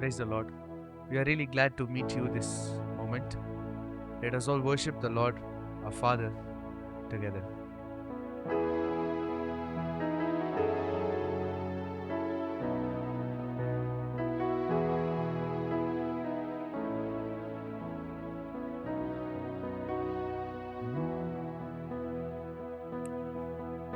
Praise the Lord. We are really glad to meet you this moment. Let us all worship the Lord, our Father, together.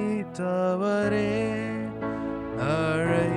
அழைத்தவரே அழைத்தவரே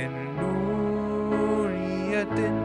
என் ஊழியத்தின்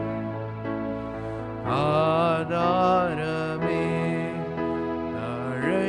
ஆதாரமே அழைத்தவரே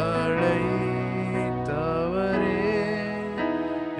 அழைத்தவரே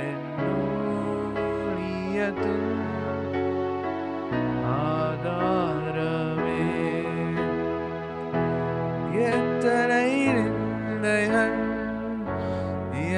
என் ஊழியத்தின் ஆதாரமே எத்தனை நிந்தைகள்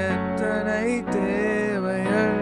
எத்தனை தேவைகள்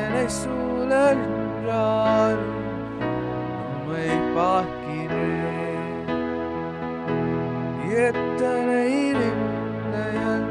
என்னை சூழன்றால் உம்மை பார்க்கிறேன் எத்தனை நிந்தைகள்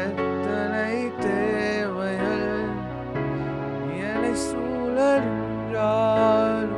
எத்தனை தேவைகள் என்னை சூழன்றால்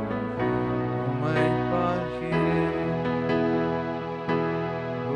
உம்மை பார்க்கிறேன்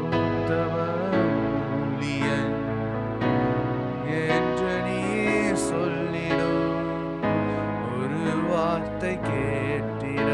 உத்தம ஊழியன் என்று நீ சொல்லிடும் ஒரு வார்த்தை கேட்டிட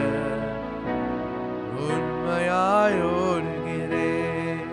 உண்மையாய் ஓடுகிறேன்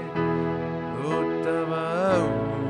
உத்தம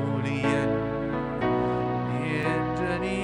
ஊழியன் என்று நீ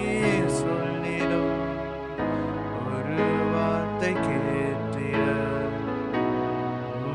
சொல்லிடும் ஒரு வார்த்தை கேட்டிட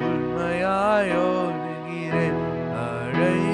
உண்மையாய் ஓடுகிறேன் அழைத்தவரே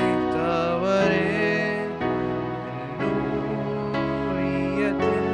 அழைத்தவரே ஊழியத்தின்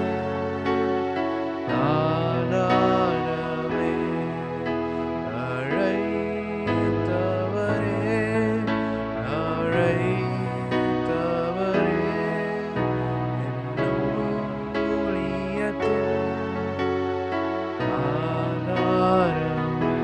ஆதாரமே அழைத்தவரே அழைத்தவரே ஊழியத்தின் ஆதாரமே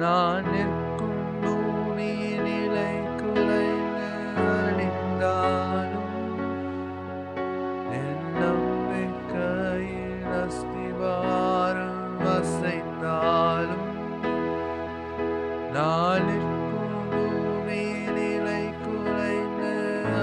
நான் நிற்கும் பூமி நிலை குலைந்து அழிந்தாலும் என் நம்பிக்கையின் அஸ்திவாரம் அசைந்தாலும் நான் நிற்கும் பூமி நிலை குலைந்து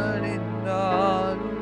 அழிந்தாலும்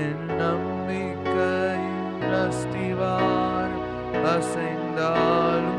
என் நம்பிக்கையின் அஸ்திவாரம் அசைந்தாலும்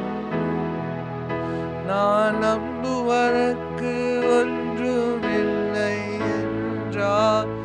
நான் நம்புவதற்கு ஒன்றுமில்லை என்றாலும்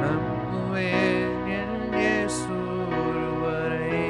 நம்புவேன் என் இயேசு ஒருவரை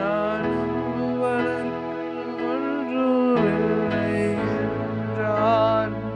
நான் நம்புவதற்கு ஒன்றுமில்லை என்றாலும்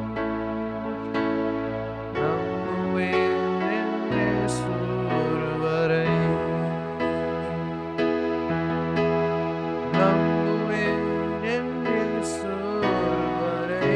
நம்புவேன் என் இயேசு ஒருவரை நம்புவேன் என் இயேசு ஒருவரை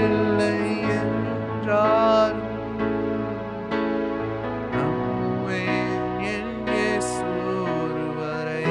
இல்லை என்றாலும் நம்புவேன் என் இயேசு ஒருவரை.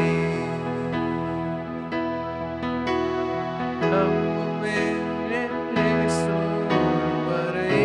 நம்புவேன் என் இயேசு ஒருவரை.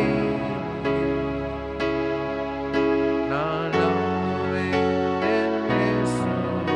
நான் நம்புவேன் என் இயேசு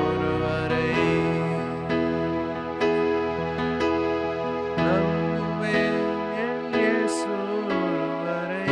ஒருவரை. நம்புவேன் என் இயேசு ஒருவரை.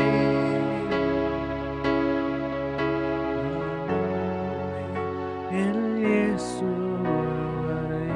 என் இயேசு ஒருவரை.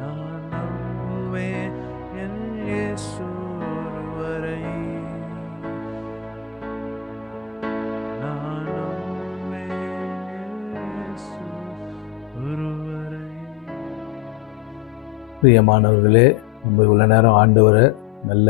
நான் நம்புவேன் என் இயேசு ஒருவரை. நான் நம்புவேன் என் இயேசு ஒருவரை. பிரியமானவர்களே, நம்ம இவ்வளோ நேரம் ஆண்டவரை நல்ல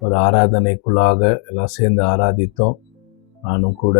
ஒரு ஆராதனைக்குள்ளாக எல்லாம் சேர்ந்து ஆராதித்தோம். நானும் கூட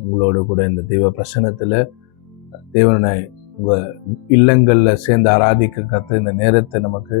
உங்களோடு கூட இந்த தெய்வ பிரசன்னத்தில் தேவனை உங்கள் இல்லங்களில் சேர்ந்து ஆராதிக்க கற்று இந்த நேரத்தை நமக்கு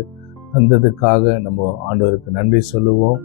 தந்ததுக்காக நம்ம ஆண்டவருக்கு நன்றி சொல்லுவோம்.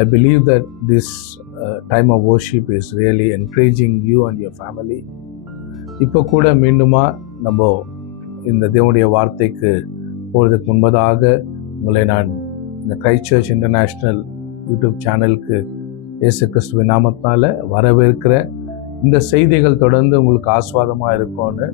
I believe that this time of worship is really encouraging you and your family. இப்போ கூட மீண்டுமா நம்ம இந்த தேவனுடைய வார்த்தைக்கு போகிறதுக்கு முன்பதாக உங்களை நான் இந்த கிரைஸ்ட் சர்ச் இன்டர்நேஷ்னல் யூடியூப் சேனலுக்கு இயேசு கிறிஸ்துவின் நாமத்தினால வரவேற்கிறேன். இந்த செய்திகள் தொடர்ந்து உங்களுக்கு ஆசீர்வாதமாக இருக்கும்னு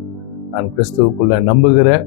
நான் கிறிஸ்துவுக்குள்ள நம்புகிறேன்.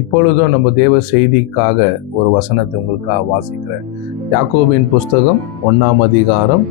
இப்பொழுதும் நம்ம தேவ செய்திக்காக ஒரு வசனத்தை உங்களுக்காக வாசிக்கிறேன். யாக்கோபின் புஸ்தகம் 1ஆம் அதிகாரம்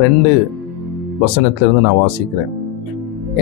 2 வசனத்திலிருந்து நான் வாசிக்கிறேன்.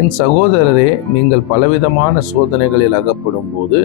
என் சகோதரரே, நீங்கள் பலவிதமான சோதனைகளில் அகப்படும் போது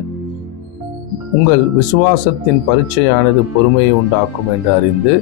உங்கள் விசுவாசத்தின் பரீட்சையானது பொறுமையை உண்டாக்கும் என்று அறிந்து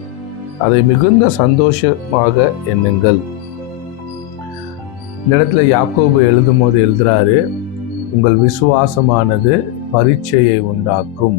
அதை மிகுந்த சந்தோஷமாக எண்ணுங்கள். இந்த இடத்துல யாக்கோபு எழுதும் போது எழுதுறாரு, உங்கள் விசுவாசமானது பரீட்சையை உண்டாக்கும்.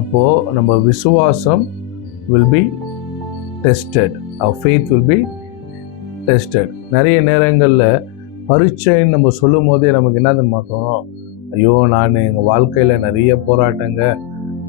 அப்போ நம்ம விசுவாசம் will be tested, our faith will be tested. நிறைய நேரங்களில் பரீட்சைன்னு நம்ம சொல்லும் போதே நமக்கு என்ன தோணும், ஐயோ நான் எங்கள் வாழ்க்கையில் நிறைய போராட்டங்க,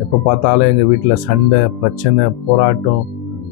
எப்போ பார்த்தாலும் எங்கள் வீட்டில் சண்டை, பிரச்சனை, போராட்டம்,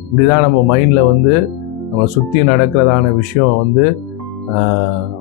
இப்படி தான் நம்ம மைண்டில் வந்து நம்மளை சுற்றி நடக்கிறதான விஷயம் வந்து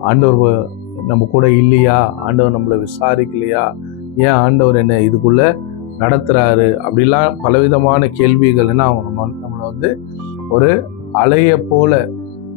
ஆண்டவர் நம்ம கூட இல்லையா, ஆண்டவர் நம்மளை விசாரிக்கலையா, ஏன் ஆண்டவர் என்ன இதுக்குள்ளே நடத்துகிறாரு, அப்படிலாம் பலவிதமான கேள்விகள்னா நம்மளை வந்து ஒரு அலையை போல,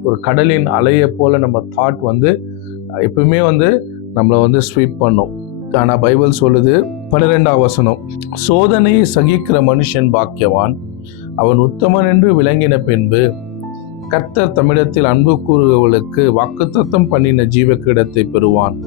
ஒரு கடலின் அலையை போல நம்ம தாட் வந்து எப்பவுமே வந்து நம்மளை வந்து ஸ்வீப் பண்ணும். ஆனால் பைபிள் சொல்லுது 12ஆம் வசனம், சோதனையை சகிக்கிற மனுஷன் பாக்கியவான், அவன் உத்தமன் என்று விளங்கின பின்பு கர்த்தர் தம்மிடத்தில் அன்பு கூறுகிறவர்களுக்கு வாக்குத்தத்தம் பண்ணின ஜீவக்கிடத்தை பெறுவான்.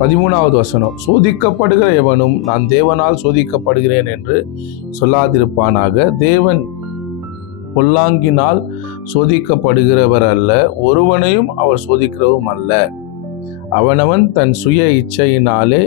13ஆவது வசனம், சோதிக்கப்படுகிற எவனும் நான் தேவனால் சோதிக்கப்படுகிறேன் என்று சொல்லாதிருப்பானாக. தேவன் பொல்லாங்கினால் சோதிக்கப்படுகிறவர் அல்ல, ஒருவனையும் அவர் சோதிக்கிறவரும் அல்ல. அவனவன் தன் சுய இச்சையினாலே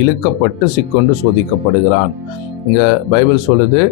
இழுக்கப்பட்டு சிக்கொண்டு சோதிக்கப்படுகிறான். இங்க பைபிள் சொல்லுது,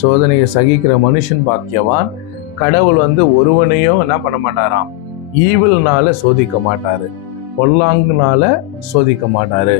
சோதனையை சகிக்கிற மனுஷன் பாக்கியவான். கடவுள் வந்து ஒருவனையும் என்ன பண்ண மாட்டாராம், ஈவில்னால சோதிக்க மாட்டாரு, பொல்லாங்குனால சோதிக்க மாட்டாரு.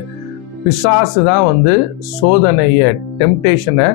பிசாசு தான் வந்து சோதனைய, டெம்டேஷனை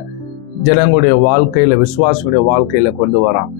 ஜனங்களுடைய வாழ்க்கையில, விசுவாசியுடைய வாழ்க்கையில கொண்டு வரான்.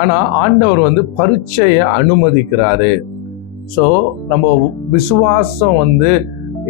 ஆனா ஆண்டவர் வந்து பரீட்சையை அனுமதிக்கிறாரு. ஸோ நம்ம விசுவாசம் வந்து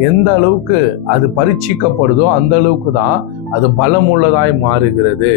எந்த அளவுக்கு அது பரீட்சிக்கப்படுதோ அந்த அளவுக்கு தான் அது பலமுள்ளதாய் மாறுகிறது.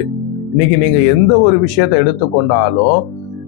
இன்னைக்கு நீங்க எந்த ஒரு விஷயத்தை எடுத்துக்கொண்டாலும்,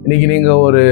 இன்னைக்கு நீங்க ஒரு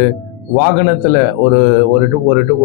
வாகனத்துல ஒரு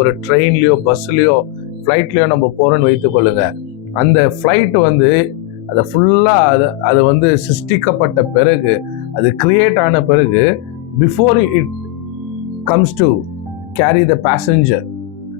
ஒரு ட்ரெயின்லயோ பஸ்லயோ ஃப்ளைட்லயோ நம்ம போறோன்னு வைத்துக்கொள்ளுங்க. அந்த ஃப்ளைட் வந்து அதை ஃபுல்லா அது வந்து சிருஷ்டிக்கப்பட்ட பிறகு, அது கிரியேட் ஆன பிறகு, before it comes to carry the passenger,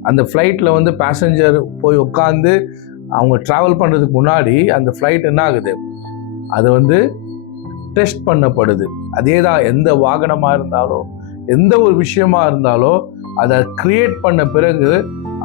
அந்த ஃப்ளைட்டில் வந்து பேசஞ்சர் போய் உட்காந்து அவங்க ட்ராவல் பண்ணுறதுக்கு முன்னாடி அந்த ஃப்ளைட் என்ன ஆகுது, அது வந்து டெஸ்ட் பண்ணப்படுது. அதே தான் எந்த வாகனமாக இருந்தாலும், எந்த ஒரு விஷயமா இருந்தாலும், அதை கிரியேட் பண்ண பிறகு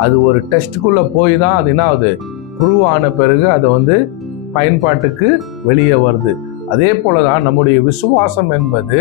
அது ஒரு டெஸ்ட்டுக்குள்ளே போய் தான் அது என்ன ஆகுது, ப்ரூவ் ஆன பிறகு அதை வந்து பயன்பாட்டுக்கு வெளியே வருது. அதே போல தான் நம்முடைய விசுவாசம் என்பது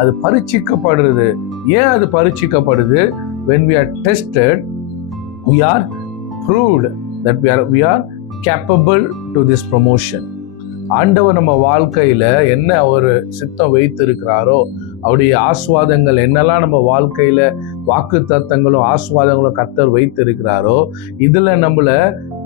அது பரீட்சிக்கப்படுறது. ஏன் அது பரீட்சிக்கப்படுது? when we are tested, we are proved that we are capable to this promotion. ஆண்டவர் நம்ம வாழ்க்கையில என்ன ஒரு சித்தம் வைத்து இருக்கிறாரோ, அவருடைய ஆஸ்வாதங்கள் என்னெல்லாம் நம்ம வாழ்க்கையில வாக்கு தத்தங்களும் ஆஸ்வாதங்களும் கர்த்தர் வைத்து இருக்கிறாரோ, இதுல நம்மள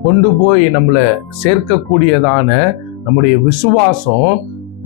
கொண்டு போய் நம்மள சேர்க்கக்கூடியதான நம்முடைய விசுவாசம்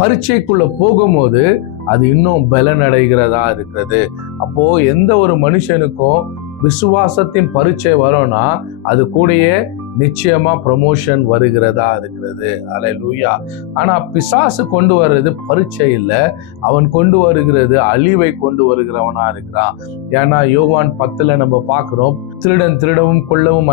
பரீட்சைக்குள்ள போகும்போது அது இன்னும் பலனடைகிறதா இருக்கிறது. அப்போ எந்த ஒரு மனுஷனுக்கும் விசுவாசத்தின் பரீட்சை வரும்னா அது கூடயே நிச்சயமா ப்ரமோஷன் வருகிறதா இருக்கிறது. அல்லேலூயா. ஆனா பிசாசு கொண்டு வர்றது பரீட்சை இல்லை, அவன் கொண்டு வருகிறது அழிவை கொண்டு வருகிறவனா இருக்கிறான். ஏன்னா யோவான் 10 நம்ம பார்க்கிறோம், திருடன் திருடவும் கொல்லவும்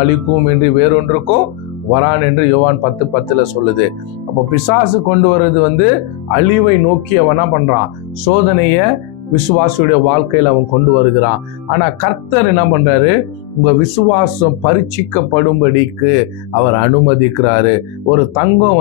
அழிக்கவும் என்று வேறொன்றுக்கும் வரான் என்று யோவான் 10:10 சொல்லுது. அப்போ பிசாசு கொண்டு வர்றது அழிவை நோக்கி அவன் என்ன பண்றான், சோதனைய விசுவாசியுடைய வாழ்க்கையில் அவன் கொண்டு வருகிறான். ஆனா கர்த்தர் என்ன பண்றாரு, உங்க விசுவாசம் பரீட்சிக்கப்படும்படிக்கு அவர் அனுமதிக்கிறாரு. ஒரு தங்கம்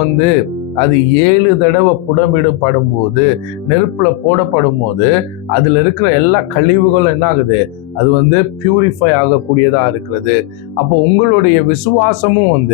அது 7 தடவை புடமிடப்படும் போது, நெருப்புல போடப்படும் போது அதுல இருக்கிற எல்லா கழிவுகளும் என்ன ஆகுது, அது பியூரிஃபை ஆகக்கூடியதா இருக்கிறது. அப்போ உங்களுடைய விசுவாசமும்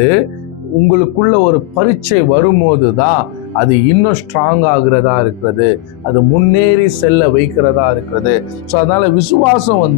உங்களுக்குள்ள ஒரு பரீட்சை வரும்போது தான் அது இன்னும் ஸ்ட்ராங் ஆகுறதா இருக்கிறது, அது முன்னேறி செல்ல வைக்கிறதா இருக்கிறது. ஸோ அதனால விசுவாசம்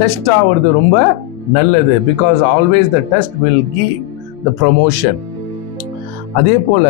டெஸ்ட் ஆகுறது ரொம்ப நல்லது. Because always the test will give the promotion. அதே போல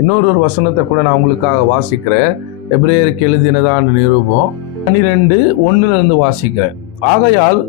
இன்னொரு வசனத்தை கூட நான் உங்களுக்காக வாசிக்கிறேன். எபிரேயருக்கு எழுதினதான நிருபம் 12:1 வாசிக்கிறேன். ஆகையால்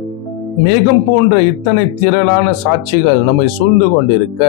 மேகம் போன்ற இத்தனை திரளான சாட்சிகள் நம்மை சூழ்ந்து கொண்டிருக்க,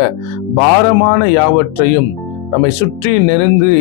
பாரமான யாவற்றையும் நம்மை சுற்றி நெருங்கி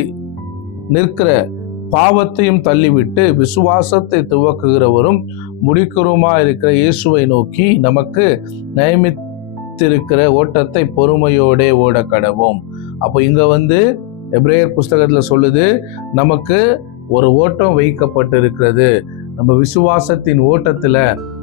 நிற்கிற பாவத்தையும் தள்ளிவிட்டு விசுவாசத்தை துவக்குகிறவரும் முடிக்கிறோமா இருக்கிற இயேசுவை நோக்கி நமக்கு நியமித்திருக்கிற ஓட்டத்தை பொறுமையோடே ஓட கடவோம். அப்போ இங்க எபிரேயர் புஸ்தகத்துல சொல்லுது, நமக்கு ஒரு ஓட்டம் வைக்கப்பட்டிருக்கிறது. நம்ம விசுவாசத்தின் ஓட்டத்துல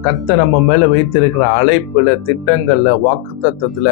கர்த்தர் நம்ம மேல வைத்திருக்கிற அழைப்புல, திட்டங்கள்ல, வாக்குத்தத்தத்துல,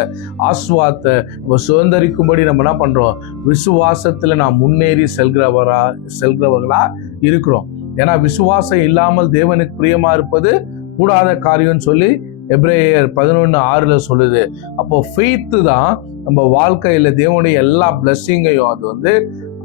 ஆஸ்வாத்தை நம்ம சுதந்திரிக்கும்படி நம்ம என்ன பண்றோம், விசுவாசத்துல நாம் முன்னேறி செல்கிறவர்களா இருக்கிறோம். ஏன்னா விசுவாசம் இல்லாமல் தேவனுக்கு பிரியமா இருப்பது கூடாத காரியம்னு சொல்லி எபிரேயர் 11:6 சொல்லுது. அப்போ ஃபெய்த் தான் நம்ம வாழ்க்கையில தேவனுடைய எல்லா பிளஸ்ஸிங்கையும் அது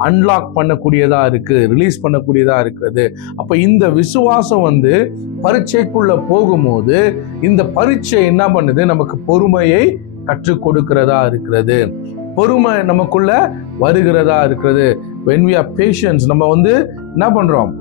அன்லாக் பண்ணக்கூடியதா இருக்கு, ரிலீஸ் பண்ணக்கூடியதா இருக்கிறது. அப்ப இந்த விசுவாசம் பரீட்சைக்குள்ள போகும்போது இந்த பரீட்சை என்ன பண்ணுது, நமக்கு பொறுமையை கற்றுக் கொடுக்கிறதா இருக்கிறது. பொறுமை நமக்குள்ள வருகிறதா இருக்கிறது. when we are patience, நம்ம என்ன பண்றோம்,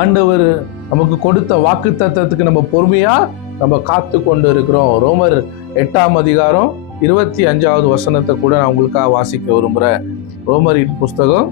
ஆண்டவர் நமக்கு கொடுத்த வாக்கு தத்தத்துக்கு நம்ம பொறுமையா நம்ம காத்து கொண்டு இருக்கிறோம். ரோமர் 8:25 கூட நான் உங்களுக்காக வாசிக்க விரும்புறேன். ரோமரின் புஸ்தகம்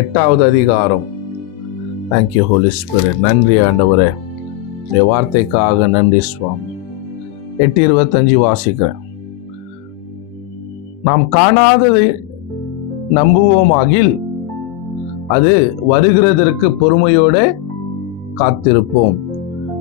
8 தேங்க்யூ ஹோலி ஸ்பிரிட். நன்றி ஆண்டவரே, உடைய வார்த்தைக்காக நன்றி சுவாமி. 8:25 வாசிக்கிறேன். நாம் காணாததை நம்புவோமாகில் அது வருகிறதற்கு பொறுமையோட காத்திருப்போம்.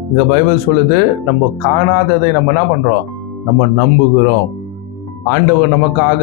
இங்க பைபிள் சொல்லுது, நம்ம காணாததை நம்ம என்ன பண்றோம், நம்ம நம்புகிறோம். ஆண்டவர் நமக்காக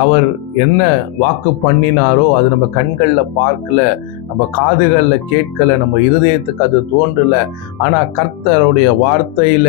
அவர் என்ன வாக்கு பண்ணினாரோ அது நம்ம கண்கள்ல பார்க்கல, நம்ம காதுகள்ல கேட்கல, நம்ம இருதயத்துக்கு அது தோன்றல. ஆனா கர்த்தருடைய வார்த்தையில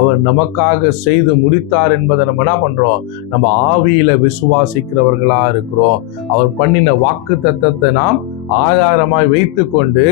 அவர் நமக்காக செய்து முடித்தார் என்பதை நம்ம என்ன பண்றோம், நம்ம ஆவியில விசுவாசிக்கிறவர்களா இருக்கிறோம். அவர் பண்ணின வாக்கு தத்தத்தை நாம் ஆதாரமாய் வைத்து கொண்டு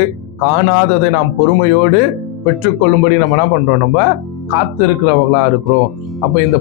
காணாததை நாம் பொறுமையோடு பெற்றுக்கொள்ளும்படி நம்ம என்ன பண்றோம், நம்ம காத்து இருக்கிறவங்களா இருக்கிறோம். அப்ப இந்த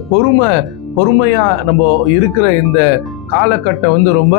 பொறுமையா நம்ம இருக்கிற இந்த காலகட்டம் ரொம்ப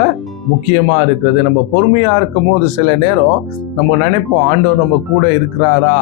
முக்கியமா இருக்கிறது. நம்ம பொறுமையா இருக்கும் போது சில நேரம் நம்ம நினைப்போம், ஆண்டவர் நம்ம கூட இருக்கிறாரா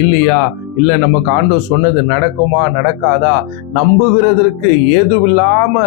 இல்லையா, இல்ல நமக்கு ஆண்டவர் சொன்னது நடக்குமா நடக்காதா, நம்புகிறதற்கு ஏதுவில்லாம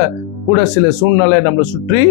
கூட சில சூழ்நிலை நம்மளை சுற்றி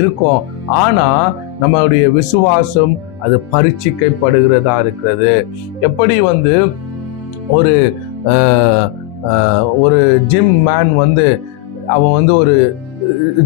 இருக்கும். ஆனா நம்மளுடைய விசுவாசம் அது பரீட்சிக்கப்படுகிறதா இருக்கிறது. எப்படி ஒரு ஜிம் மேன் அவன் ஒரு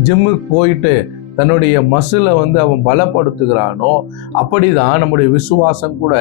ஜிம்முக்கு போயிட்டு தன்னுடைய மசிலை அவன் பலப்படுத்துகிறானோ, அப்படிதான் நம்முடைய விசுவாசம் கூட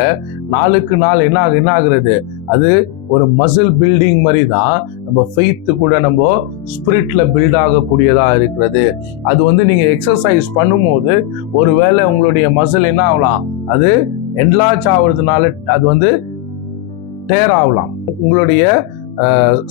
நாளுக்கு நாள் என்ன ஆகுறது, அது ஒரு மசில் பில்டிங் மாதிரி தான் நம்ம ஃபெய்த் கூட நம்ம ஸ்பிரிட்ல பில்ட் ஆகக்கூடியதா இருக்கிறது. அது நீங்க எக்ஸசைஸ் பண்ணும்போது ஒருவேளை உங்களுடைய மசில் என்ன ஆகலாம், அது என்லார்ஜ் ஆகுறதுனால அது டேர் ஆகலாம். உங்களுடைய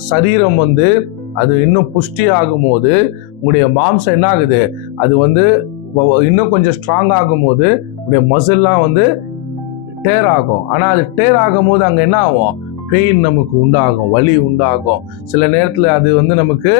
சரீரம் அது இன்னும் புஷ்டி ஆகும் போது உங்களுடைய மாம்சம் என்ன ஆகுது, அது வந்து இன்னும் கொஞ்சம் ஸ்ட்ராங் ஆகும் போது உங்களுடைய மசில்லாம் வந்து டேர் ஆகும். ஆனால் அது டேர் ஆகும் போது அங்கே என்ன ஆகும், பெயின் நமக்கு உண்டாகும், வலி உண்டாகும். சில நேரத்தில் அது வந்து நமக்கு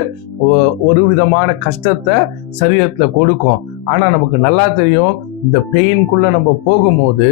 ஒரு விதமான கஷ்டத்தை சரீரத்தில் கொடுக்கும். ஆனால் நமக்கு நல்லா தெரியும், இந்த பெயின்குள்ளே நம்ம போகும்போது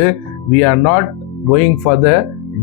we are not going for the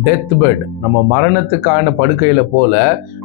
death bed. நம்ம மரணத்துக்கான படுக்கையில் போல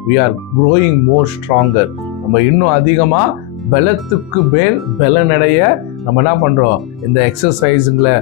we are growing more stronger. நம்ம இன்னும் அதிகமாக பலத்துக்கு மேல் பலனடைய நம்ம என்ன பண்ணுறோம், இந்த எக்ஸசைஸுங்களை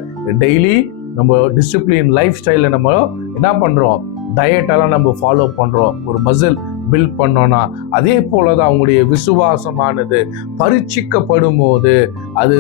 டெய்லி நம்ம டிசிப்ளின் லைஃப் ஸ்டைலில் நம்ம என்ன பண்ணுறோம், டயட்டெல்லாம் நம்ம ஃபாலோ பண்ணுறோம், ஒரு மசில் பில்ட் பண்ணோன்னா. அதே போல தான் அவங்களுடைய விசுவாசமானது பரீட்சிக்கப்படும் போது அது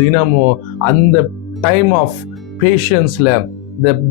தினமும் அந்த டைம் ஆஃப் பேஷன்ஸில்,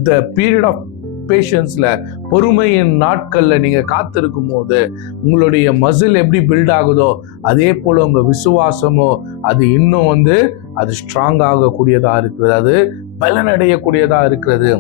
த பீரியட் ஆஃப் பேஷன்ஸில், பொறுமையின் நாட்களில் நீங்கள் காத்திருக்கும் போது உங்களுடைய மசில் எப்படி பில்ட் ஆகுதோ அதே போல் உங்கள் விசுவாசமோ அது இன்னும் வந்து அது ஸ்ட்ராங் ஆகக்கூடியதாக இருக்கிறது, அது பலனடையக்கூடியதாக இருக்கிறது.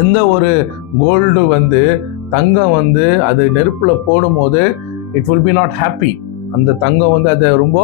எந்த ஒரு கோல்டு வந்து தங்கம் வந்து அது நெருப்பில் போடும்போது it will be not happy. அந்த தங்கம் வந்து அதை ரொம்ப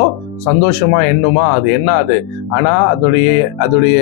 சந்தோஷமா எண்ணுமா, அது எண்ணாது. ஆனால் அதோடைய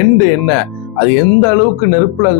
எண்டு என்ன, அது எந்த அளவுக்கு நெருப்பில்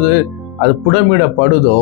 அது புடமிடப்படுதோ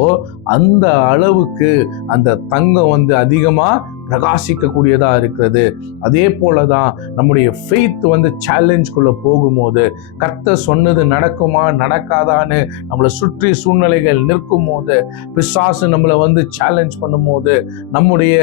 அந்த அளவுக்கு அந்த தங்கம் வந்து அதிகமாக பிரகாசிக்கக்கூடியதாக இருக்கிறது. அதே போல தான் நம்முடைய ஃபெய்த் வந்து சேலஞ்சுக்குள்ளே போகும்போது, கர்த்தர் சொன்னது நடக்குமா நடக்காதான்னு நம்மளை சுற்றி சூழ்நிலைகள் நிற்கும் போது, பிசாசு நம்மளை வந்து சேலஞ்ச் பண்ணும்போது, நம்முடைய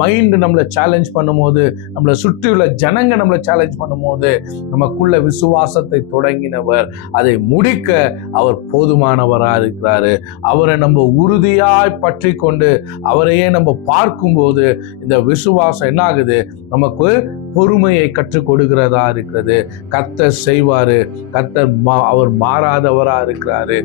மைண்டு நம்மளை சேலஞ்ச் பண்ணும்போது, நம்மளை சுற்றியுள்ள ஜனங்க நம்மளை சேலஞ்ச் பண்ணும்போது, நமக்குள்ள விசுவாசத்தை தொடங்கினவர் அதை முடிக்க அவர் போதுமானவராக இருக்கிறாரு. அவரை நம்ம உறுதியாய் பற்றி கொண்டு அவரையே நம்ம பார்க்கும்போது இந்த விசுவாசம் என்ன ஆகுது, நமக்கு பொறுமையை கற்றுக் கொடுக்கிறதா இருக்கிறது. கர்த்தர் செய்வாரு, கர்த்தர் அவர் மாறாதவரா இருக்கிறாரு.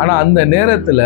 ஆனா அந்த நேரத்துல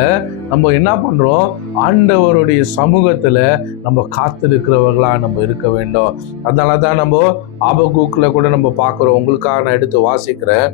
நம்ம என்ன பண்றோம், ஆண்டவருடைய சமூகத்துல நம்ம காத்திருக்கிறவர்களா நம்ம இருக்க வேண்டும். அதனாலதான் நம்ம ஆபக்கூக்ல கூட நம்ம பார்க்கிறோம். உங்களுக்காக நான் எடுத்து வாசிக்கிறேன்.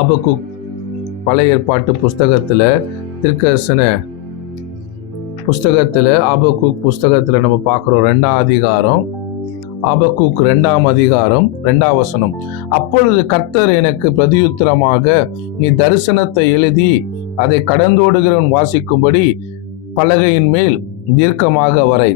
ஆபக்கூக் பழைய ஏற்பாட்டு புஸ்தகத்துல, தீர்க்கதரிசன புஸ்தகத்துல, ஆபக்கூக் புஸ்தகத்துல நம்ம பார்க்கிறோம் 2ஆம் அதிகாரம், ஆபக்கூக் 2ஆம் அதிகாரம் 2ஆம் வசனம். அப்பொழுது கர்த்தர் எனக்கு பிரதியுத்தரமாக, நீ தரிசனத்தை எழுதி அதை கடந்தோடுகிறவன் வாசிக்கும்படி பலகையின் மேல் தீர்க்கமாக வரை.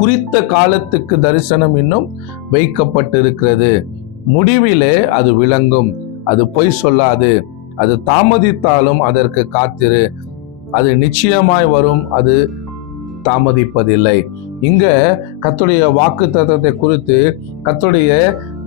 குறித்த காலத்துக்கு தரிசனம் இன்னும் வைக்கப்பட்டிருக்கிறது. முடிவிலே அது விளங்கும், அது பொய் சொல்லாது. அது தாமதித்தாலும் அதற்கு காத்திரு, அது நிச்சயமாய் வரும், அது தாமதிப்பதில்லை. இங்க கர்த்தருடைய வாக்குத்தத்தத்தை குறித்து, கர்த்தருடைய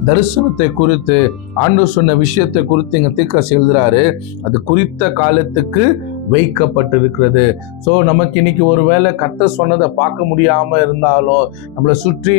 தரிசனத்தை குறித்து, ஆண்டவர் சொன்ன விஷயத்தை குறித்து இங்க தீர்க்கதரிசி எழுதுறாரு. அது குறித்த காலத்துக்கு வைக்கப்பட்டிருக்கிறது. ஸோ நமக்கு இன்னைக்கு ஒருவேளை கர்த்தர் சொன்னதை பார்க்க முடியாம இருந்தாலும், நம்மளை சுற்றி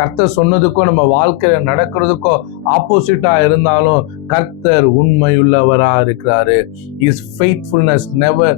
கர்த்தர் சொன்னதுக்கும் நம்ம வாழ்க்கையில நடக்கிறதுக்கோ ஆப்போசிட்டா இருந்தாலும், கர்த்தர் உண்மையுள்ளவரா இருக்கிறாரு. His faithfulness never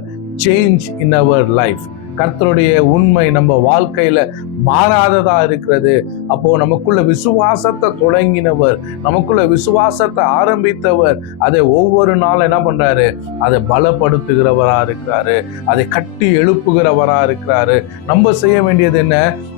change in our life. கர்த்தருடைய உண்மை நம்ம வாழ்க்கையில மாறாததா இருக்கிறது. அப்போ நமக்குள்ள விசுவாசத்தை தொடங்கினவர், நமக்குள்ள விசுவாசத்தை ஆரம்பித்தவர், அதை ஒவ்வொரு நாளும் என்ன பண்றாரு, அதை பலப்படுத்துகிறவரா இருக்கிறாரு, அதை கட்டி எழுப்புகிறவரா இருக்கிறாரு. நம்ம செய்ய வேண்டியது என்ன,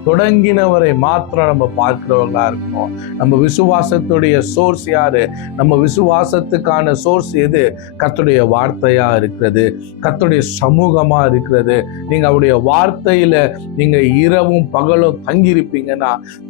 தொடங்கினவரை மாத்திரம் நம்ம பார்க்கிறவர்களா இருக்கணும். நம்ம விசுவாசத்துடைய சோர்ஸ் யாரு, நம்ம விசுவாசத்துக்கான சோர்ஸ் எது, கர்த்தருடைய வார்த்தையா இருக்கிறது, கர்த்தருடைய சமூகமா இருக்கிறது. நீங்க அவருடைய வார்த்தையில நீங்க இரவும் பகலும் தங்கியிருப்பீங்கன்னா,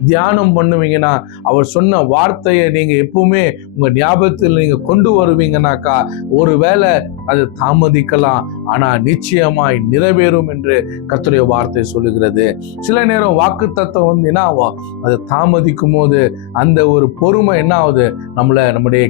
தியானம் பண்ணுவீங்கன்னா, அவர் சொன்ன வார்த்தையை நீங்க எப்பவுமே உங்க ஞாபகத்தில் நீங்க கொண்டு வருவீங்கன்னாக்கா, ஒருவேளை அது தாமதிக்கலாம், ஆனா நிச்சயமாய் நிறைவேறும் என்று கர்த்தருடைய வார்த்தை சொல்லுகிறது. சில நேரம் வாக்குத்தத்தம் வந்து என்ன ஆகும், அது தாமதிக்கும் போது அந்த ஒரு பொறுமை என்ன ஆகுது, நம்முடைய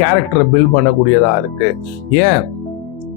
கேரக்டரை பில்ட் பண்ணக்கூடியதா இருக்கு. ஏன்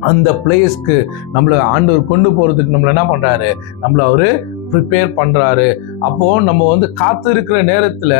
அந்த பிளேஸ்க்கு நம்மளை ஆண்டவர் கொண்டு போறதுக்கு நம்மளை என்ன பண்றாரு, நம்மளை அவரு ப்ரிப்பேர் பண்றாரு. அப்போ நம்ம வந்து காத்து இருக்கிற நேரத்துல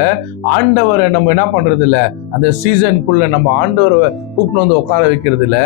ஆண்டவரை நம்ம என்ன பண்றது இல்ல, அந்த சீசனுக்குள்ள நம்ம ஆண்டவரை கூப்பிட்டு வந்து உட்கார வைக்கிறது இல்ல,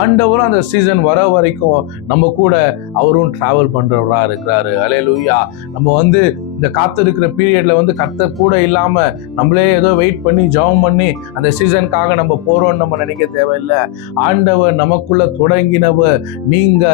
ஆண்டவரும் அந்த சீசன் வர வரைக்கும் நம்ம கூட அவரும் டிராவல் பண்றவரா இருக்கிறாரு. அல்லேலூயா. நம்ம வந்து இந்த காத்திருக்கிற பீரியட்ல வந்து கர்த்தர் கூட இல்லாம நம்மளே ஏதோ வெயிட் பண்ணி ஜெபம் பண்ணி அந்த சீசனுக்காக நம்ம போறோம்னு நம்ம நினைக்க தேவையில்லை. ஆண்டவர் நமக்குள்ள தொடங்கினவர். நீங்க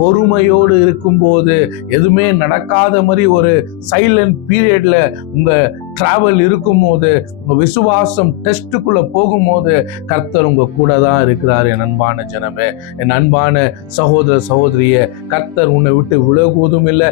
பொறுமையோடு இருக்கும்போது எதுவுமே நடக்காத மாதிரி ஒரு சைலண்ட் பீரியட்ல உங்க டிராவல் இருக்கும்போது, உங்க விசுவாசம் டெஸ்டுக்குள்ள போகும்போது கர்த்தர் உங்க கூட தான் இருக்கிறார். என் அன்பான ஜனமே, என் அன்பான சகோதர சகோதரிய, கர்த்தர் உன்னை விட்டு விலகுவதும் இல்லை,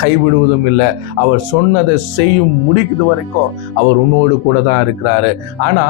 கைவிடுவதும் இல்லை. அவர் சொன்னதை செய்யும் முடிக்கிறது வரைக்கும் அவர் உன்னோடு கூட தான் இருக்கிறாரு. ஆனா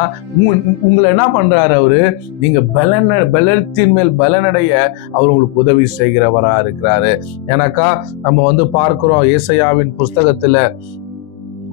உங்களை என்ன பண்றாரு அவரு? நீங்க பலத்தின் மேல் பலனடைய அவர் உங்களுக்கு உதவி செய்கிறவரா இருக்கிறாரு. எனக்கா நம்ம வந்து பார்க்கிறோம் ஏசாயாவின் புஸ்தகத்துல,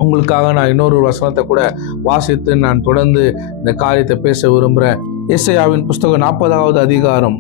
உங்களுக்காக நான் இன்னொரு வசனத்தை கூட வாசித்து நான் தொடர்ந்து இந்த காரியத்தை பேச விரும்புகிறேன். ஏசாயாவின் புஸ்தகம் 40வது அதிகாரம்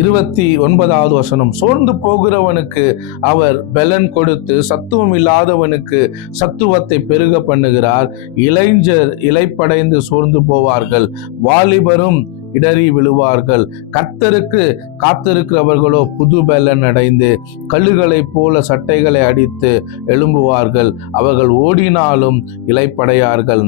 29வது வசனம். சோர்ந்து போகிறவனுக்கு அவர் பலன் கொடுத்து சத்துவம் இல்லாதவனுக்கு சத்துவத்தை பெருக பண்ணுகிறார். இளைஞர் இளைப்படைந்து சோர்ந்து போவார்கள், வாலிபரும் இடறி விழுவார்கள். கர்த்தருக்கு காத்திருக்கிறவர்களோ புது பலன் அடைந்து கல்லுகளை போல சட்டைகளை அடித்து எழும்புவார்கள். அவர்கள் ஓடினாலும் இளைப்படையார்கள்,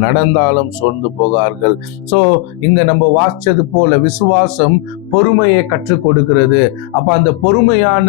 நடந்தாலும் சோர்ந்து போகார்கள். ஸோ இங்க நம்ம வாசிச்சது போல விசுவாசம் பொறுமையை கற்றுக் கொடுக்கிறது. அப்ப அந்த பொறுமையான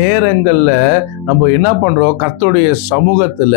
நேரங்கள்ல நம்ம என்ன பண்றோம்? கர்த்தருடைய சமூகத்துல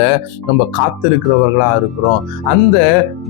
நம்ம காத்திருக்கிறவர்களா இருக்கிறோம். அந்த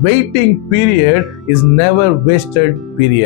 waiting period is never wasted period.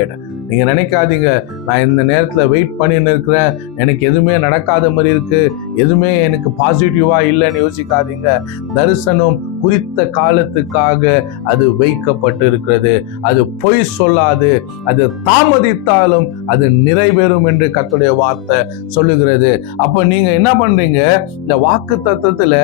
நீங்க நினைக்காதீங்க, நான் இந்த நேரத்துல வெயிட் பண்ணின்னு இருக்கிறேன், எனக்கு எதுவுமே நடக்காத மாதிரி இருக்கு, எதுவுமே எனக்கு பாசிட்டிவா இல்லைன்னு யோசிக்காதீங்க. தரிசனம் குறித்த காலத்துக்காக அது வைக்கப்பட்டு இருக்கிறது. அது பொய் சொல்லாது, அது தாமதித்தாலும் அது நிறைவேறும் என்று கர்த்தருடைய வார்த்தை சொல்லுகிறது. அப்ப நீங்க என்ன பண்றீங்க? இந்த வாக்கு தத்தத்துல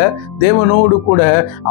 தேவனோடு கூட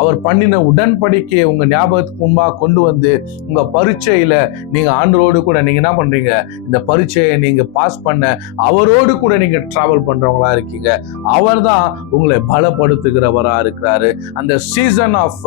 அவர் பண்ணின உடன்படிக்கையை உங்க ஞாபகத்துக்கு முன்பாக கொண்டு வந்து உங்க பரீட்சையில நீங்க ஆண்டவரோடு கூட நீங்க என்ன பண்றீங்க? இந்த பரீட்சையை நீங்க பாஸ் பண்ண அவரோடு கூட நீங்க டிராவல் பண்றவங்களா இருக்கீங்க. அவர் தான் உங்களை பலப்படுத்துகிறவரா இருக்கிறாரு. அந்த சீசன் ஆஃப்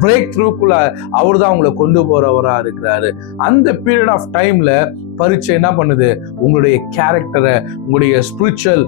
பிரேக் த்ரூக்குள்ள அவர் தான் உங்களை கொண்டு போறவரா இருக்கிறாரு. அந்த பீரியட் ஆஃப் டைம்ல பரீட்சை என்ன பண்ணுது? உங்களுடைய கேரக்டரை, உங்களுடைய ஸ்பிரிச்சுவல்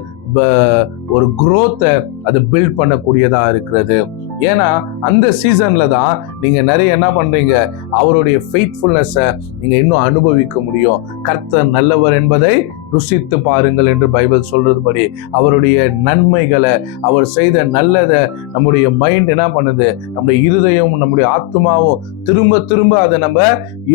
ஒரு growth அது பில்ட் பண்ணக்கூடியதா இருக்கிறது. ஏன்னா அந்த சீசன்ல தான் நீங்க நிறைய என்ன பண்றீங்க? அவருடைய ஃபெய்த்ஃபுல்னஸை நீங்க இன்னும் அனுபவிக்க முடியும். கர்த்தர் நல்லவர் என்பதை ருசித்து பாருங்கள் என்று பைபிள் சொல்றதுபடி அவருடைய நன்மைகளை, அவர் செய்த நல்லதை நம்முடைய மைண்ட் என்ன பண்ணுது? நம்முடைய இருதயம், நம்முடைய ஆத்மாவும் திரும்ப திரும்ப அதை நம்ம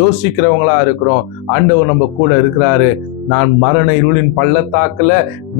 யோசிக்கிறவங்களா இருக்கிறோம். ஆண்டவர் நம்ம கூட இருக்கிறாரு. நான் மரண இருளின் பள்ளத்தாக்குல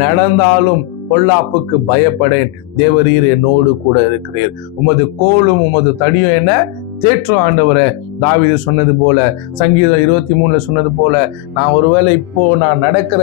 நடந்தாலும் பொல்லாப்புக்கு பயப்படேன், தேவரீர் என்னோடு கூட இருக்கிறீர், உமது கோலும் உமது தடியும் என்ன தேற்றும் ஆண்டவரே. தாவீது சொன்னது போல, சங்கீதம் 23 சொன்னது போல, நான் ஒருவேளை இப்போ நான் நடக்கிற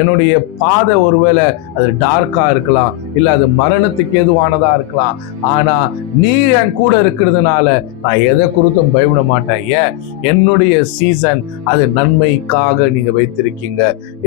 என்னுடைய பாதை ஒருவேளை அது டார்க்கா இருக்கலாம், இல்ல அது மரணத்துக்கு ஏதுவானதா இருக்கலாம், ஆனா நீ என் கூட இருக்கிறதுனால நான் எதை குறித்தும் பயப்பட மாட்டேன். ஏன்? என்னுடைய சீசன் அது நன்மைக்காக நீங்க வைத்திருக்கீங்க.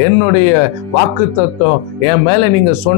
என்னுடைய வாக்கு தத்துவம் என் மேல நீங்க சொன்ன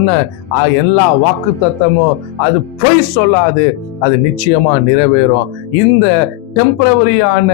எல்லா வாக்கு தத்துவமும் அது பொய் சொல்லாது, அது நிச்சயமா நிறைவேறும். இந்த டெம்பரவரியான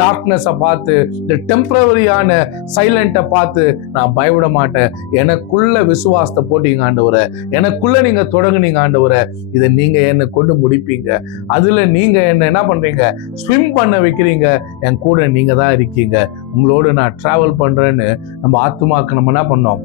டார்க்னஸை பார்த்து, இந்த டெம்பரவரியான சைலண்ட்டை பார்த்து நான் பயப்பட மாட்டேன். எனக்குள்ள விசுவாசத்தை போட்டீங்க ஆண்டவரே, எனக்குள்ள நீங்க தொடங்குனீங்க ஆண்டவரே, இதை நீங்க என்னை கொண்டு முடிப்பீங்க. அதுல நீங்க என்ன பண்றீங்க? ஸ்விம் பண்ண வைக்கிறீங்க. என் கூட நீங்க தான் இருக்கீங்க, உங்களோட நான் டிராவல் பண்றேன்னு நம்ம ஆத்துமாக்கு நம்ம என்ன பண்ணோம்?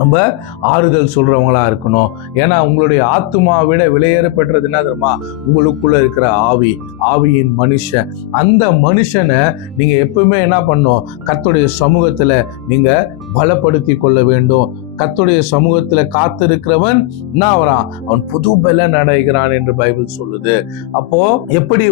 நம்ம ஆறுதல் சொல்றவங்களா இருக்கணும். ஏன்னா உங்களுடைய ஆத்துமா விட விலையேற பெற்றது என்ன தெரியுமா? உங்களுக்குள்ள இருக்கிற ஆவி, ஆவியின் மனுஷன். அந்த மனுஷனை நீங்க எப்பவுமே என்ன பண்ணணும்? கர்த்தருடைய சமூகத்துல நீங்க பலப்படுத்தி கொள்ள வேண்டும். கர்த்தருடைய சமூகத்துல காத்திருக்கிறவன் என்ன ஆகிறான்? அவன் புது பலன் அடைகிறான் என்று பைபிள் சொல்லுது. அப்போ எப்படி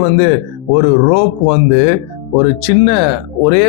ஒரு ரோப் ஒரு சின்ன ஒரே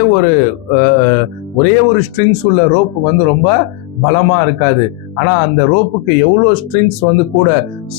ஒரு ஸ்ட்ரிங்ஸ் உள்ள ரோப் ரொம்ப பலமா இருக்காது. ஆனா அந்த ரோப்புக்கு எவ்வளவு ஸ்ட்ரிங்ஸ் கூட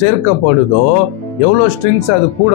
சேர்க்கப்படுதோ, எவ்வளவு ஸ்ட்ரிங்ஸ் அது கூட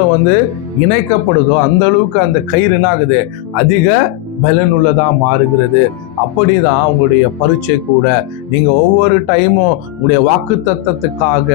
இணைக்கப்படுதோ, அந்த அளவுக்கு அந்த கயிறு என்ன ஆகுது? அதிக பலனுள்ளதா மாறுகிறது. அப்படிதான் உங்களுடைய பரீட்சை கூட. நீங்க ஒவ்வொரு டைமும் உங்களுடைய வாக்கு தத்தத்துக்காக,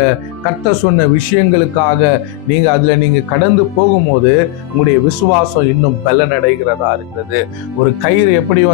கர்த்தர் சொன்ன விஷயங்களுக்காக நீங்க கடந்து போகும்போது உங்களுடைய விசுவாசம் இன்னும் பலன் அடைகிறதா இருக்கிறது. ஒரு கயிறு எப்படி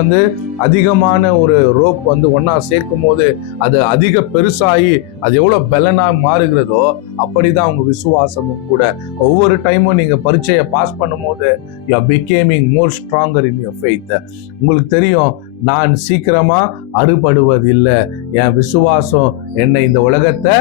அதிகமான ஒரு ரோப் ஒன்னா சேர்க்கும் போது அது அதிக பெருசாகி அது எவ்வளவு பலனா மாறுகிறதோ அப்படிதான் உங்க விசுவாசமும் கூட. ஒவ்வொரு டைமும் நீங்க பரீட்சையை பாஸ் பண்ணும்போது you are becoming more stronger in your faith. உங்களுக்கு தெரியும், நான் சீக்கிரமா அறுபடுவதில்லை, என் விசுவாசம் என்னை இந்த உலகத்தை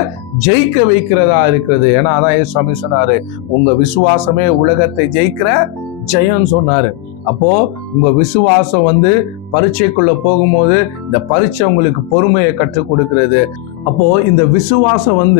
ஜெயிக்க வைக்கிறதா இருக்கிறது. ஏன்னா அதான் இயேசு சொன்னாரு, உங்க விசுவாசமே உலகத்தை ஜெயிக்கிற ஜெயம் சொன்னாரு. அப்போ உங்க விசுவாசம் பரீட்சைக்குள்ள போகும்போது இந்த பரீட்சை உங்களுக்கு பொறுமையை கற்றுக் கொடுக்கிறது. அப்போ இந்த விசுவாசம்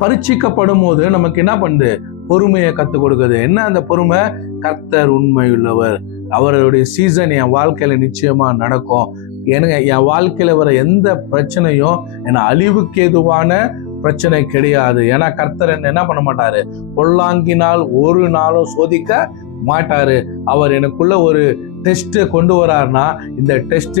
பரீட்சிக்கப்படும் போது நமக்கு என்ன பண்ணுது? பொறுமையை கற்றுக் கொடுக்குது. என்ன அந்த பொறுமை? கர்த்தர் உண்மையுள்ளவர், அவருடைய சீசன் என் வாழ்க்கையில நிச்சயமா நடக்கும். எனக்கு என் வாழ்க்கையில வர எந்த பிரச்சனையும் என்ன அழிவுக்கு ஏதுவான பிரச்சனை கிடையாது. ஏன்னா கர்த்தர் என்ன பண்ண மாட்டாரு, பொல்லாங்கினால் ஒரு நாளும் சோதிக்க மாட்டாரு. அவர் எனக்குள்ள ஒரு டெஸ்ட் கொண்டு வராருன்னா இந்த டெஸ்ட்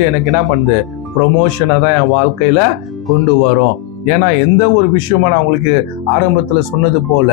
எனக்கு என்ன பண்ணுது? ப்ரொமோஷனை தான் என் வாழ்க்கையில கொண்டு வரும். ஏன்னா எந்த ஒரு விஷயமா நான் உங்களுக்கு ஆரம்பத்துல சொன்னது போல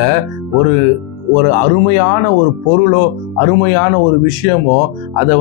ஒரு அருமையான ஒரு பொருளோ அருமையான ஒரு விஷயமோ அதை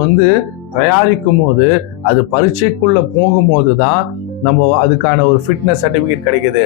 தயாரிக்கும் போது அது பரீட்சைக்குள்ள போகும்போது தான் நம்ம அதுக்கான ஒரு ஃபிட்னஸ் சர்டிபிகேட் கிடைக்குது.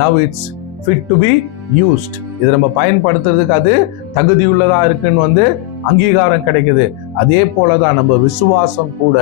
Now it's fit to be used. இதை நம்ம பயன்படுத்துறதுக்கு அது தகுதியுள்ளதா இருக்குன்னு அங்கீகாரம் கிடைக்குது. அதே போலதான் நம்ம விசுவாசம் கூட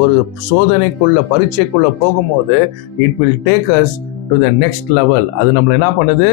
ஒரு சோதனைக்குள்ள பரீட்சைக்குள்ள போகும்போது it will take us to the next level. அது நம்மள என்ன பண்ணுது?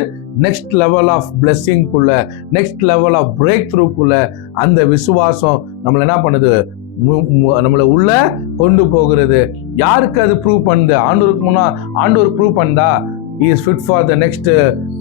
நெக்ஸ்ட் லெவல் ஆஃப் பிளெஸிங்குள்ள, நெக்ஸ்ட் லெவல் ஆஃப் பிரேக் த்ரூக்குள்ள அந்த விசுவாசம் நம்மள என்ன பண்ணுது? நம்மள உள்ள கொண்டு போகிறது. யாருக்கு அது ப்ரூவ் பண்ணுது? ஆண்டவருக்கு முன்னா ஆண்டவர் ப்ரூவ் பண்ணா he is fit for the next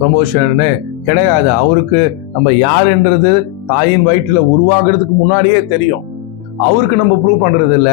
promotion கிடையாது. அவருக்கு நம்ம யாருன்றது தாயின் வயிற்றுல உருவாகிறதுக்கு முன்னாடியே தெரியும். அவருக்கு நம்ம ப்ரூவ் பண்றது இல்ல,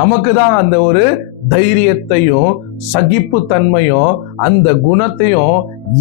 நமக்கு தான் அந்த ஒரு தைரியத்தையும் சகிப்பு தன்மையும் அந்த குணத்தையும்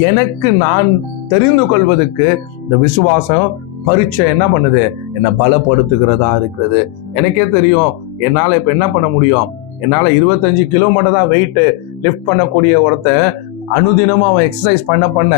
எனக்கு நான் தெரிந்து கொள்வதற்கு இந்த விசுவாசம் பரீட்சை என்ன பண்ணுது? என்னை பலப்படுத்துகிறதா இருக்கிறது. எனக்கே தெரியும், என்னால இப்ப என்ன பண்ண முடியும்? என்னால 25 கிலோமீட்டர் தான் வெயிட் லிஃப்ட் பண்ணக்கூடிய ஒருத்தன் அனுதினமும் அவன் எக்ஸசைஸ் பண்ண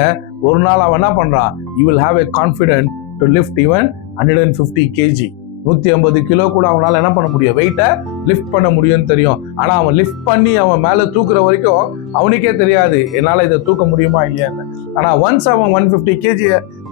ஒரு நாள் அவன் என்ன பண்றான்? you will have a confidence to lift even 150 kg. 150 kilo கூட அவனால என்ன பண்ண முடியும்? வெயிட்டை லிஃப்ட் பண்ண முடியும்னு தெரியும். ஆனா அவன் லிஃப்ட் பண்ணி அவன் மேல தூக்குற வரைக்கும் அவனுக்கே தெரியாது என்னால இதை தூக்க முடியுமா இல்லையான்னு. ஆனா ஒன்ஸ் அவன் 150 kg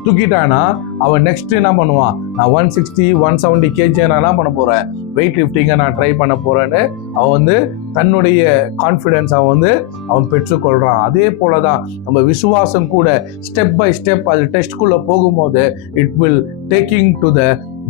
தூக்கிட்டானா அவன் நெக்ஸ்ட் என்ன பண்ணுவான்? நான் 160 170 kg நான் என்ன பண்ண போறேன்? வெயிட் லிஃப்டிங்கை நான் ட்ரை பண்ண போறேன்னு அவன் தன்னுடைய கான்ஃபிடன்ஸ் அவன் பெற்றுக்கொள்றான். அதே போலதான் நம்ம விசுவாசம் கூட ஸ்டெப் பை ஸ்டெப் அது டெஸ்ட்குள்ள போகும்போது it will taking to the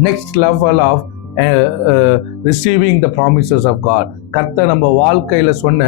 next level of receiving the promises of God. கர்த்தர் நம்ம வாழ்க்கையில சொன்ன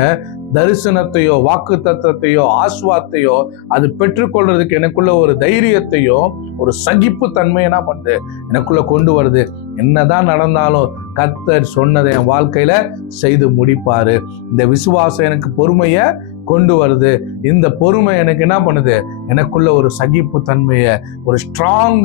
தரிசனத்தையோ வாக்கு தத்துவத்தையோ ஆஸ்வாத்தையோ அது பெற்றுக்கொள்றதுக்கு எனக்குள்ள ஒரு தைரியத்தையோ ஒரு சகிப்பு தன்மை என்ன பண்ணுது? எனக்குள்ள கொண்டு வருது. என்னதான் நடந்தாலும் கர்த்தர் சொன்னதை என் வாழ்க்கையில செய்து முடிப்பாரு. இந்த விசுவாசம் எனக்கு பொறுமைய கொண்டு வருது. இந்த பொறுமை எனக்கு என்ன பண்ணுது? எனக்குள்ள ஒரு சகிப்பு தன்மையை ஒரு ஸ்ட்ராங்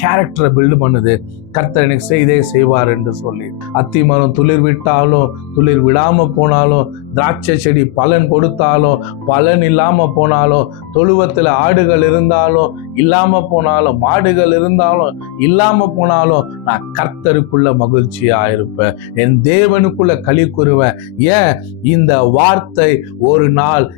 கேரக்டரை பில்டு பண்ணுது. கர்த்தர் எனக்கு செய்தே செய்வார் என்று சொல்லி, அத்தி மரம் துளிர் விட்டாலும் துளிர் விடாம போனாலும், திராட்சை செடி பலன் கொடுத்தாலும் பலன் இல்லாம போனாலும், தொழுவத்துல ஆடுகள் இருந்தாலும் இல்லாம போனாலும், மாடுகள் இருந்தாலும் இல்லாம போனாலும், நான் கர்த்தருக்குள்ள மகிழ்ச்சியா இருப்பேன், என் தேவனுக்குள்ள களி கூறுவேன். ஏன்? இந்த வார்த்தை ஒரு நாள்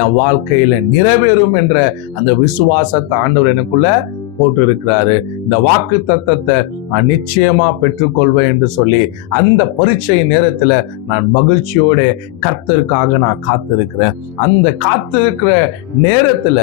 என் வாழ்க்கையில நிறைவேறும் என்ற அந்த விசுவாசத்தை ஆண்டவர் எனக்குள்ள போட்டு இருக்கிறாரு. இந்த வாக்கு தத்தத்தை நான் நிச்சயமா பெற்றுக்கொள்வேன் என்று சொல்லி அந்த பரீட்சை நேரத்துல நான் மகிழ்ச்சியோட கர்த்தருக்காக நான் காத்திருக்கிறேன். அந்த காத்திருக்கிற நேரத்துல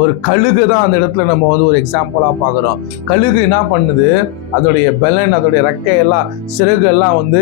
ஒரு கழுகு தான் அந்த இடத்துல நம்ம ஒரு எக்ஸாம்பிளா பாக்குறோம். கழுகு என்ன பண்ணுது? அதோடைய பெலன், அதோடைய ரெக்கையெல்லாம் சிறகு எல்லாம்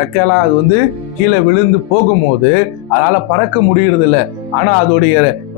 ரெக்கையெல்லாம் அது கீழே விழுந்து போகும்போது அதால பறக்க முடியறது இல்லை. ஆனா அதோடைய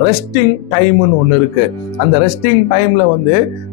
ரெஸ்டிங் டைம்னு ஒண்ணு இருக்கு. அந்த ரெஸ்டிங் டைம்ல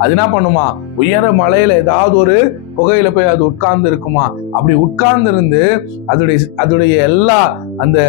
அது என்ன பண்ணுமா? உயர மலையில ஏதாவது ஒரு புகையில போய் அது உட்கார்ந்து இருக்குமா? அப்படி உட்கார்ந்து இருந்து அதோடைய எல்லா அந்த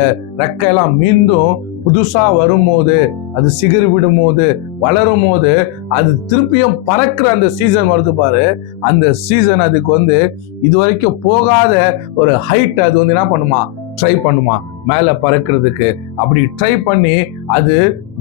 ரெக்கையெல்லாம் மீண்டும் புதுசா வரும்போது, அது சிகிர் விடும் போது, வளரும் போது, அது திருப்பியும் பறக்கிற அந்த சீசன் வருது பாரு. அந்த சீசன் அதுக்கு இது வரைக்கும் போகாத ஒரு ஹைட் அது என்ன பண்ணுமா? ட்ரை பண்ணுமா மேலே பறக்கிறதுக்கு. அப்படி ட்ரை பண்ணி அது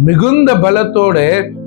மிகுந்த பலத்தோட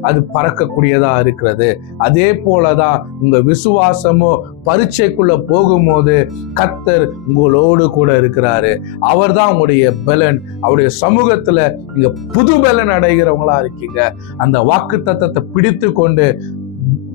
அது பறக்கக்கூடியதா இருக்கிறது. அதே போலதான் உங்க விசுவாசமும் பரீட்சைக்குள்ள போகும்போது கர்த்தர் உங்களோடு கூட இருக்கிறாரு. அவர் தான் உங்களுடைய பலன். அவருடைய சமூகத்துல நீங்க புது பலன் அடைகிறவங்களா இருக்கீங்க. அந்த வாக்குத்தத்தத்தை பிடித்து கொண்டு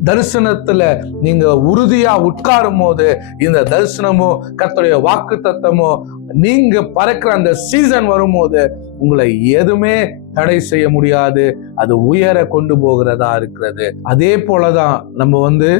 தரிசனத்துல நீங்க உறுதியா உட்காரும் போது இந்த தரிசனமோ கர்த்தருடைய வாக்குத்தத்தமோ நீங்க பறக்கிற அந்த சீசன் வரும்போது உங்களை எதுவுமே தடை செய்ய முடியாது. அது உயர கொண்டு போகிறதா இருக்கிறது. அதே போலதான் நம்ம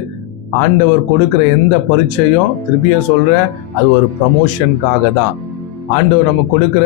ஆண்டவர் கொடுக்கிற எந்த பரீட்சையும் திருப்பியும் சொல்றேன், அது ஒரு ப்ரமோஷனுக்காக தான். ஆண்டவர் நம்ம கொடுக்கிற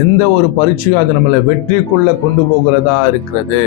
எந்த ஒரு பரீட்சையும் அது நம்மளை வெற்றிக்குள்ள கொண்டு போகிறதா இருக்கிறது.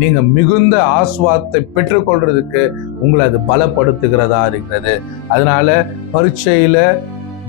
நீங்க மிகுந்த ஆசீர்வாதத்தை பெற்றுக்கொள்றதுக்கு உங்களை அது பலப்படுத்துகிறதா இருக்கிறது. அதனால பரீட்சையில,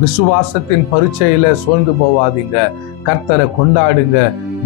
விசுவாசத்தின் பரீட்சையில சோர்ந்து போவாதீங்க. கர்த்தரை கொண்டாடுங்க,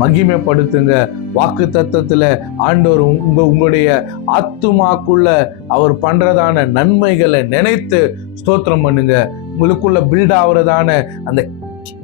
மகிமைப்படுத்துங்க. வாக்கு தத்தத்துல ஆண்டவர் உங்களுடைய ஆத்துமாக்குள்ள அவர் பண்றதான நன்மைகளை நினைத்து ஸ்தோத்திரம் பண்ணுங்க. உங்களுக்குள்ள பில்ட் ஆகுறதான அந்த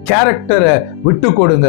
கேரக்டரை விட்டு கொடுங்க.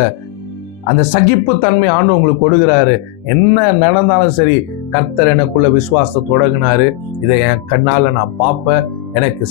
அந்த சகிப்பு தன்மை ஆண்டு உங்களுக்கு கொடுக்கிறாரு. என்ன நடந்தாலும் சரி, கர்த்தர் எனக்குள்ள விசுவாசத்தை தொடங்கினாரு, இதை என் கண்ணால நான் பார்ப்பேன், எனக்கு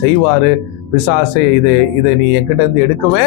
செய்வாரு. பிசாசே இதை நீ என்கிட்ட இருந்து எடுக்கவே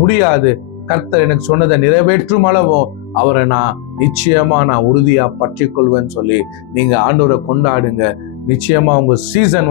முடியாது. கர்த்தர் எனக்கு சொன்னதை நிறைவேற்றும் அளவும் அவரை நான் நிச்சயமா நான் உறுதியா பற்றி கொள்வேன்னு சொல்லி நீங்க ஆண்டவரை கொண்டாடுங்க. நிச்சயமா உங்க சீசன்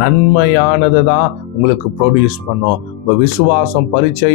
நன்மையானதை தான் உங்களுக்கு ப்ரொடியூஸ் பண்ணும். உங்க விசுவாசம் பரீட்சை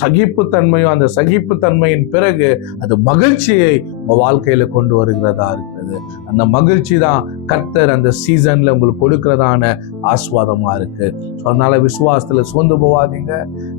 சகிப்புத்தன்மையும், அந்த சகிப்புத்தன்மையின் பிறகு அது மகிழ்ச்சியை உங்க வாழ்க்கையில கொண்டு வருகிறதா இருக்கிறது. அந்த மகிழ்ச்சி தான் கர்த்தர் அந்த சீசன்ல உங்களுக்கு கொடுக்கிறதான ஆசீர்வாதமா இருக்கு. அதனால விசுவாசத்துல சோர்ந்து போவாதீங்க.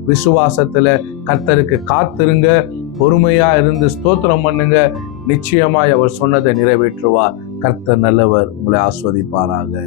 விசுவாசத்துல கர்த்தருக்கு காத்திருங்க. பொறுமையா இருந்து ஸ்தோத்திரம் பண்ணுங்க. நிச்சயமாய் அவர் சொன்னதை நிறைவேற்றுவார். கர்த்தர் நல்லவர். உங்களை ஆஸ்வதிப்பாராக.